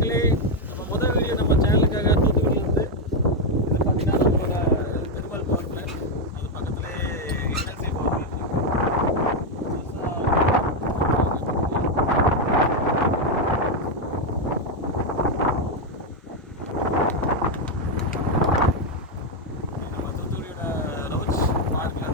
மக்களே, நம்ம முதல் வீடியோ நம்ம சேனலுக்காக தூத்துக்குடியிலேருந்து இது பார்த்தீங்கன்னா நம்மளோட திருமல் பவர் பிளான்ட் அது பக்கத்துலேயே என்எல்சி பவர் பிளான்ட் நம்ம தூத்துக்குடியோட ரோச் பார்க்ல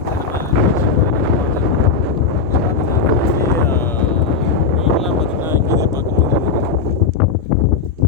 மீன்லாம் பார்த்தீங்கன்னா இங்கே பார்க்க முடியுது.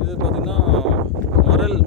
இது பார்த்தீங்கன்னா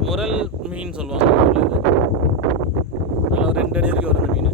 முரல் மீன் சொல்லுவாங்க. நல்லா 2 அடி வரைக்கும் வரும் இந்த மீன்.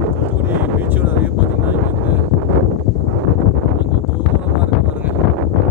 தூத்துக்குடி பீச்சோட வியூ பார்த்தீங்கன்னா இங்கேருந்து அங்கே தூரமாக இருக்குது பாருங்கள்.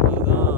அதுதான்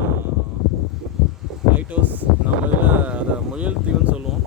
லைட் ஹவுஸ். நம்ம இதில் அதை முயல் தீவுன்னு சொல்லுவோம்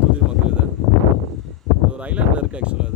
தூத்துக்குடி மக்கள். இதை அது ஒரு ஐலாண்டில் இருக்குது ஆக்சுவலாக.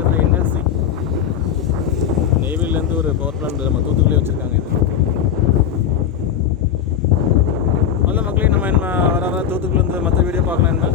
அது என்எல்சி நெய்வேலிலேருந்து ஒரு பவர் பிளான்ட் நம்ம தூத்துக்குடியே வச்சுருக்காங்க. இது நல்ல மக்களே, நம்ம என்ன வர தூத்துக்குடிலேருந்து மற்ற வீடியோ பார்க்கலாம். என்ன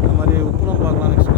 இந்த மாதிரி உப்புரம் பார்க்கலாம் நெக்ஸ்ட்.